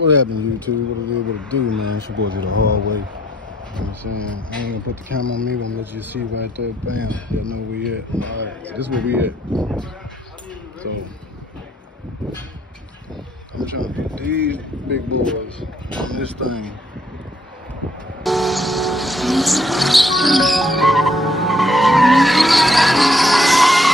What happened, YouTube? What are we able to do, man? It's your boy Drethehardway. You know what I'm saying? I ain't gonna put the camera on me, but I'm gonna let you see right there. Bam. Y'all know where we at. Alright, so this is where we at. So, I'm trying to put these big boys on this thing.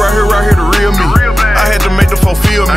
Right here, the real me. I had to make them fulfill me. I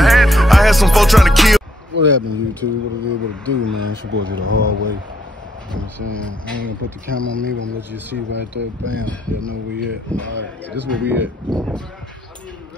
had some folks trying to kill. What happened, YouTube? What are we able to do, man? It's your boy Drethehardway. You know what I'm saying? I ain't gonna put the camera on me, but I'm gonna let you see right there. Bam. Y'all know where we at. Alright, so this is where we at.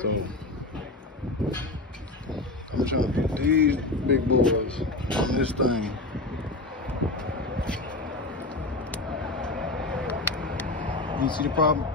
So, I'm trying to put these big boys on this thing. You see the problem?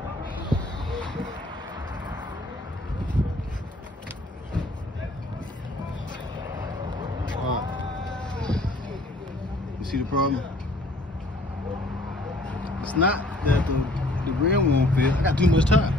You see the problem? It's not that the rim won't fit. I got too much time.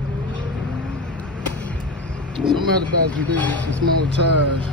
So I'm gonna have to buy some big, some small tires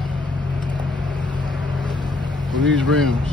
for these rims.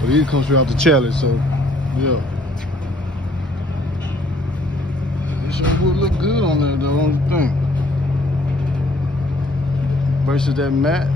So these come straight off the challenge, so yeah. This sure would look good on there though, don't you think? Versus that matte,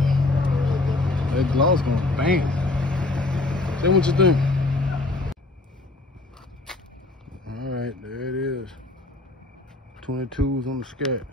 that gloss gonna bang. Say what you think. All right, there it is. 22s on the scat.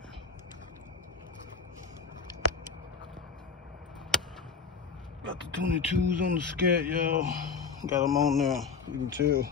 Got the 22s on the scat, y'all. Got them on there. You can tell.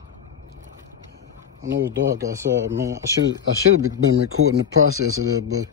I know it's dark outside, man. I should have been recording the process of that, but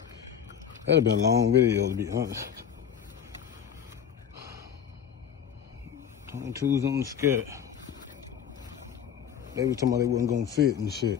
that'd have been a long video, to be honest. 22s on the scat. They were talking about they wasn't gonna fit and shit.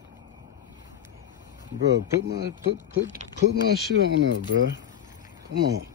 Bro, put my shit on there, bro. Come on.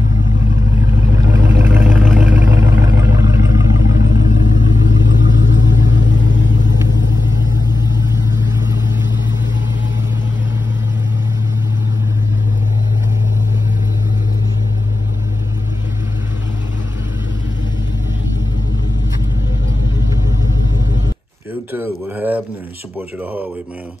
YouTube, what happening? It's your boy Drethehardway, man.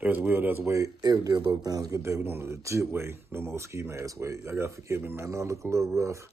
There's a will, there's a way. Every day above ground is a good day. We're doing a legit way. No more ski mask way. Y'all gotta forgive me, man. I know I look a little rough.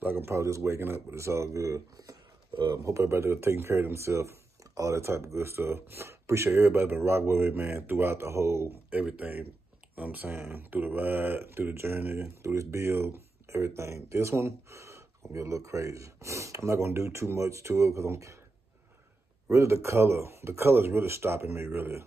Like I'm probably just waking up, but it's all good. Hope everybody taking care of themselves. All that type of good stuff. Appreciate everybody been rocking with me, man, throughout the whole everything. You know what I'm saying? Through the ride, through the journey, through this build, everything. This one gonna be a little crazy. I'm not gonna do too much to it because I'm really the color is really stopping me, really.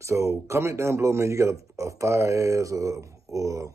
So comment down below, man. You got a fire ass or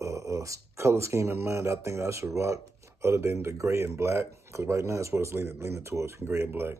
a color scheme in mind that I think I should rock, other than the gray and black. Because right now it's what it's leaning towards, gray and black.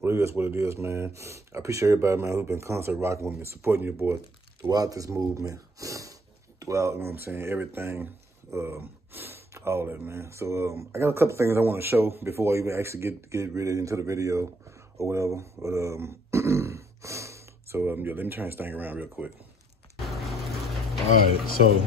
But that's what it is, man. I appreciate everybody, man, who's been constantly rocking with me, supporting your boy throughout this movement, throughout, you know what I'm saying, everything. All that, man. So I got a couple things I want to show before I even actually get really into the video or whatever. But yeah, let me turn this thing around real quick. All right, so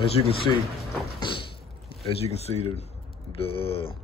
as you can see, the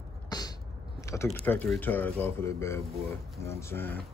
I took the factory tires off of that bad boy. You know what I'm saying?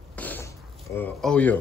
Oh yeah,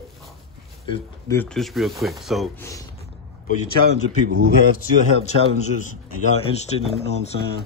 this real quick. So, for your Challenger people who still have Challengers and y'all interested in, you know what I'm saying?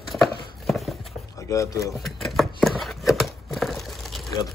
I got the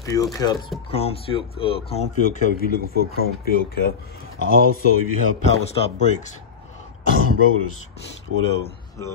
field caps, chrome field cap if you're looking for a chrome field cap. Also, if you have power stop brakes, rotors, whatever.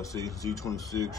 See, Z26.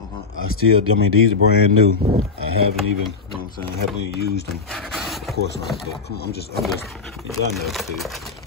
I mean, these are brand new. I haven't even, you know what I'm saying, I haven't even used them. Of course not, but come on, I'm just, y'all know, see.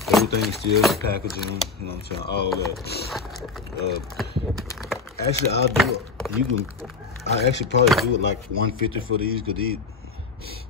Everything's still in the packaging, you know what I'm saying, all that. Actually, I'll actually probably do it like 150 for these, because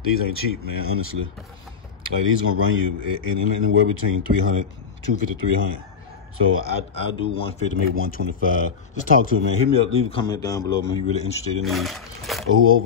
these ain't cheap, man, honestly. Like, these gonna run you in anywhere between 250, 300. So I do 150, maybe 125. Just talk to me, man. Hit me up, leave a comment down below, man. If you're really interested in these, or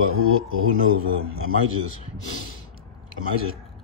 who knows? I might just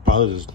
probably just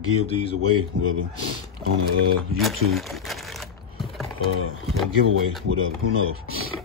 give these away, whatever, on a YouTube giveaway, whatever. Who knows?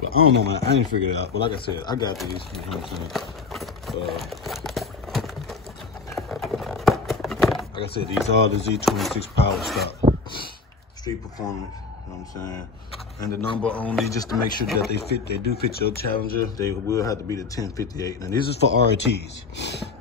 But I don't know, man. I ain't figured it out. But like I said, I got these. You know what I'm saying? Like I said, these are the Z26 Power Stock Street Performance. You know what I'm saying? And the number only, just to make sure that they do fit your Challenger. They will have to be the 1058. And this is for RTs.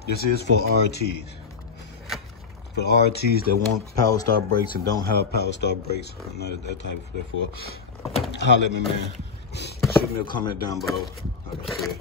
This is for RTs. For RTs that want Power Stop brakes and don't have Power Stop brakes. I'm not that type of, therefore, holler at me, man. Shoot me a comment down below. Like I said,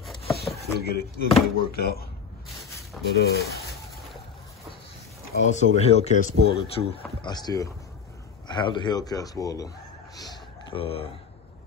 we'll get it worked out. But also the Hellcat spoiler too. I have the Hellcat spoiler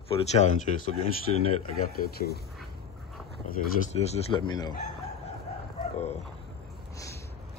for the Challenger. So if you're interested in that, I got that too. Just let me know.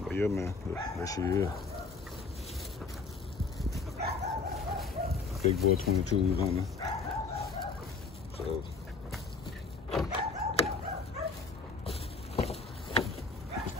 But yeah, man, there she is. Big boy 22s on me. So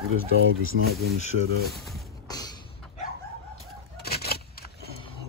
this dog is not gonna shut up.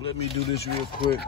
Let me do this real quick.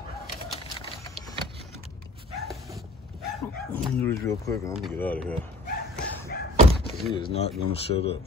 Let me do this real quick and I'm gonna get out of here. He is not gonna shut up.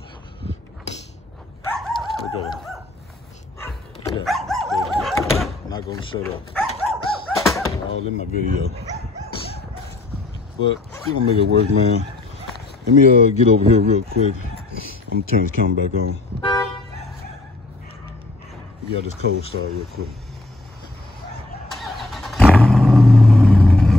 Look at him. Yeah, not gonna shut up. All in my video. But we gonna make it work, man. Let me get over here real quick. I'm gonna turn this camera back on. We got this cold start real quick.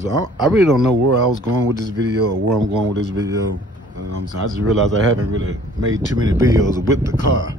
So I really don't know where I was going with this video or where I'm going with this video. You know what I'm saying? I just realized I haven't really made too many videos with the car.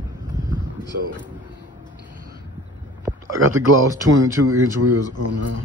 So I got the gloss 22-inch wheels on now.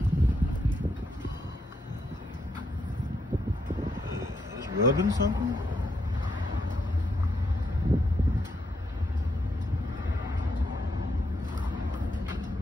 Is it rubbing something?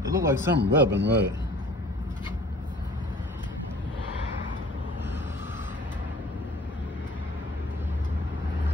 It looked like something rubbing, right?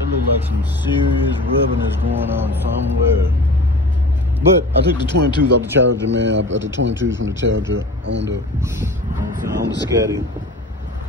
Look like some serious rubbing is going on somewhere. But I took the 22s off the Challenger, man. I got the 22s from the Challenger on the Scatty. You know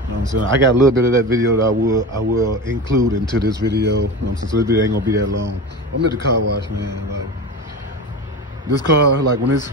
what I'm saying? I got a little bit of that video that I will include into this video. You know what I'm saying? So this video ain't gonna be that long. I'm at the car wash, man. Like this car, like when this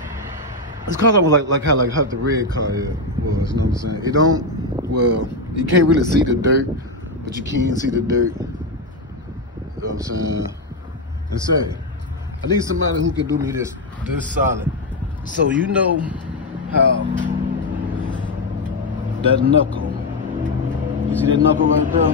car was like how the red car was. You know what I'm saying? It don't. Well, you can't really see the dirt, but you can see the dirt. You know what I'm saying? And say, I need somebody who can do me this solid. So you know how that knuckle, you see that knuckle right there?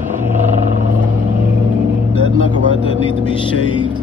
That knuckle right there needs to be shaved.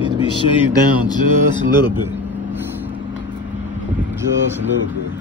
Needs to be shaved down just a little bit. Just a little bit.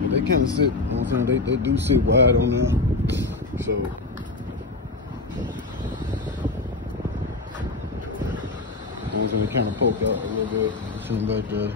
But they kind of sit, you know what I'm saying? They do sit wide on there. So they kind of poke out a little bit, something like that.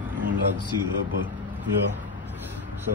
I don't know if I can see that, but yeah. So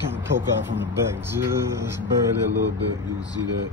kind of poke out from the back, just bury that a little bit. You can see that.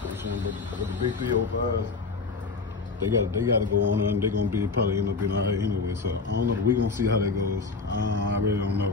But the big 305s, they gotta go on and they're gonna probably end up being all right anyway. So I don't know, we're gonna see how that goes. I really don't know.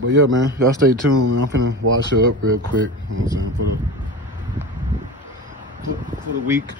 But yeah, man, y'all stay tuned, man. I'm finna wash her up real quick. You know what I'm saying? For the week.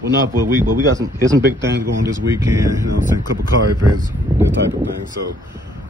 Well, not for the week, but there's some big things going this weekend. You know what I'm saying? A couple car events, that type of thing. So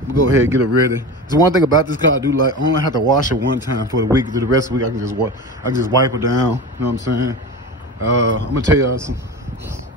We'll go ahead and get it ready. There's one thing about this car I do like. I only have to wash it one time for the week. The rest of the week I can just wipe it down. You know what I'm saying? I'm gonna tell y'all some.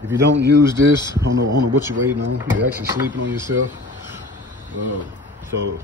If you don't use this, I don't know what you're waiting on. You're actually sleeping on yourself. So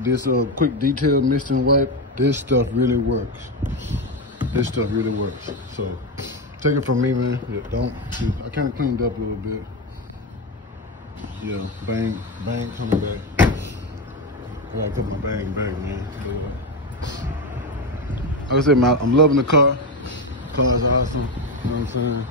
this quick detail mist and wipe, this stuff really works. This stuff really works. So take it from me, man. Yeah, I kind of cleaned up a little bit. Yeah, bang, coming back. I gotta put my bag back, man. Like I said, man, I'm loving the car. The car's awesome. You know what I'm saying?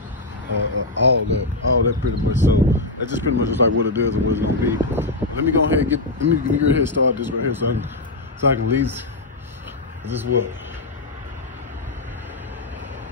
All that pretty much. So that's just pretty much just like what it is and what it's gonna be. Let me go ahead and let me go ahead and start this right here so I can at least. This is what?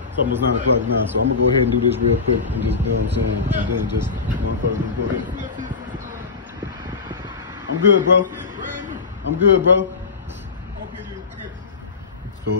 It's almost 9 o'clock now, so I'm gonna go ahead and do this real quick and just, you know what I'm saying, and then just motherfucker go ahead. I'm good, bro. I'm good, bro. So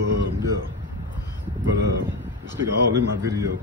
yeah, but this nigga all in my video.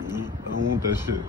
I don't want that shit.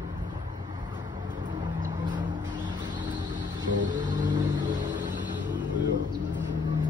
So yeah,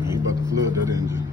I ain't about to flood that engine.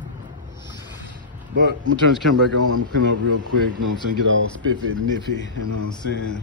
But I'm gonna turn this camera back on. I'm gonna clean up real quick, you know what I'm saying? Get all spiffy and nippy, you know what I'm saying?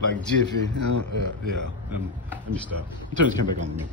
Like jiffy, you know? Yeah. Let me stop. I'm gonna turn this camera back on me.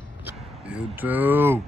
YouTube,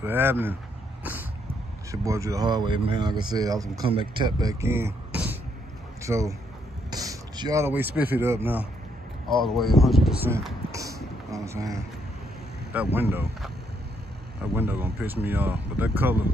what's happening? It's your boy Drethehardway, man. Like I said, I was gonna come back, tap back in. So, she all the way spiffied up now. All the way 100%. You know what I'm saying? That window gonna piss me off. But that color,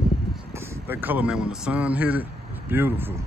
man, when the sun hit it, it's beautiful.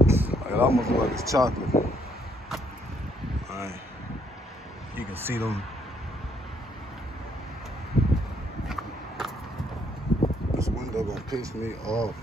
Like, it almost looks like it's chocolate. All right, you can see them. This window gonna piss me off.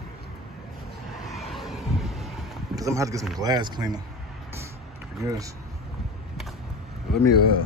Cause I'm gonna have to get some glass cleaner. Yes. Let me go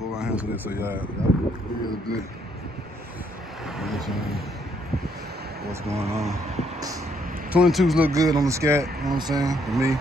around here to this so y'all real good. What's going on? 22s look good on the scat, you know what I'm saying? For me,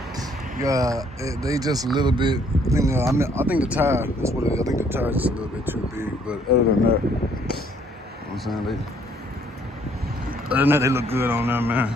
yeah, they just a little bit. I think the tire. That's what it is. I think the tire is just a little bit too big. But other than that, you know what I'm saying? Other than that, they look good on there, man.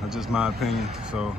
That's just my opinion. So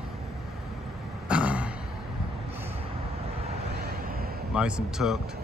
nice and tucked.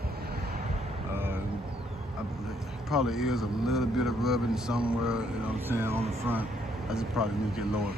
Probably is a little bit of rubbing somewhere, you know what I'm saying, on the front. I just probably need to get lower,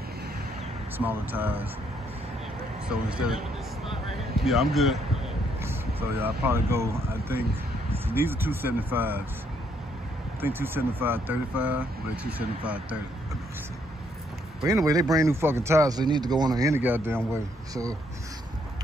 smaller tires. So instead of, yeah, I'm good. So yeah, I'll probably go, I think, these are 275s. I think 275 35, but 275 30. But anyway, they brand new fucking tires, so they need to go on there any goddamn way. So,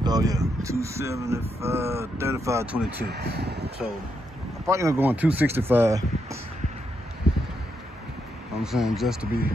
oh yeah, 275 35 22. So I'm probably gonna go on 265. You know what I'm saying, just to be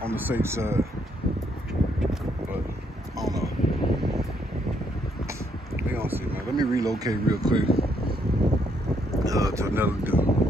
on the safe side. But I don't know. We gonna see, man. Let me relocate real quick to another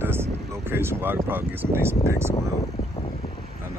this location where I can probably get some decent pics on it. And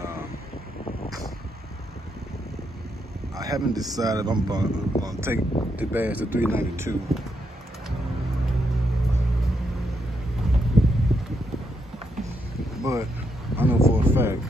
I haven't decided if I'm gonna take the badge to 392. But I know for a fact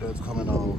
that's coming off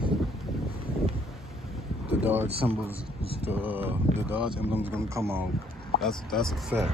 the Dodge symbols, the Dodge emblem's gonna come off. That's a fact.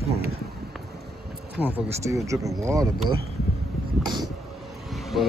Come on. This motherfucker's still dripping water, bro. But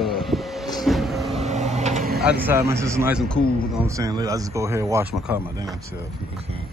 I decided, man, since it's nice and cool, you know what I'm saying, I just go ahead and wash my car my damn self. You know what I'm saying?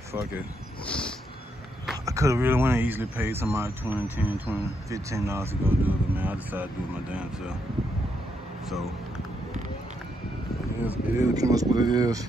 Fuck it. I could have really went and easily paid somebody $20, $10, $20, $15 to go do it, but man, I decided to do it my damn self. So it is pretty much what it is.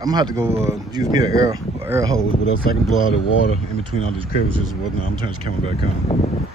I'm gonna have to go use me an air hose, but else I can blow out the water in between all these crevices and whatnot. I'm turning this camera back on.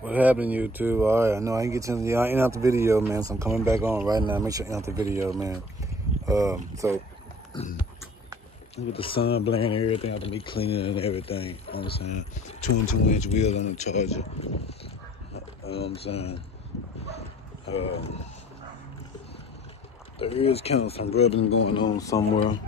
What happened, YouTube? All right, I know I ain't get to end out the video, man, so I'm coming back on right now. Make sure I end out the video, man. So with the sun blaring and everything, after me cleaning and everything, you know what I'm saying? 2-inch wheels on the Charger, you know what I'm saying? There is kind of some rubbing going on somewhere.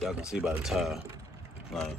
Y'all can see by the tire. Like,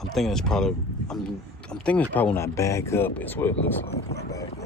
I'm thinking it's probably, I'm thinking it's probably when I back up. It's what it looks like when I back up.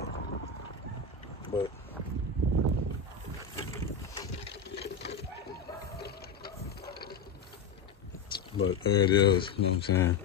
But there it is, you know what I'm saying?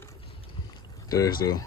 There's the.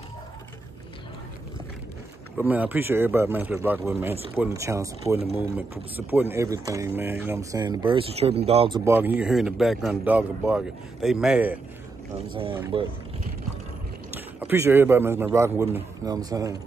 But man, I appreciate everybody, man, that's been rocking with me, man, supporting the channel, supporting the movement, supporting everything, man. You know what I'm saying? The birds are chirping, dogs are barking. You can hear in the background the dogs are barking. They mad. You know what I'm saying? But I appreciate everybody, man, that's been rocking with me. You know what I'm saying?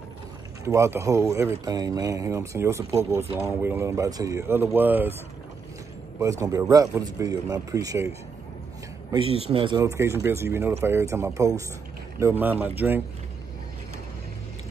Throughout the whole everything, man. You know what I'm saying? Your support goes a long way. Don't let nobody tell you otherwise. But it's gonna be a wrap for this video, man. I appreciate it. Make sure you smash the notification bell so you be notified every time I post. Never mind my drink.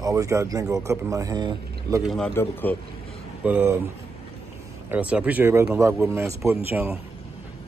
Always got a drink or a cup in my hand. Lucky it's not a double cup. But like I said, I appreciate everybody been rocking with me, man, supporting the channel.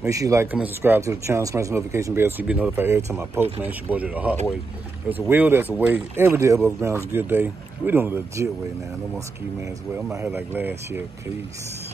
Make sure you like, comment, subscribe to the channel, smash the notification bell so you be notified every time I post, man. It's your boy Drethehardway. There's a will, there's a way. Every day above ground is a good day. We doing a legit way now. No more ski mask way. I'm out here like last year. Peace.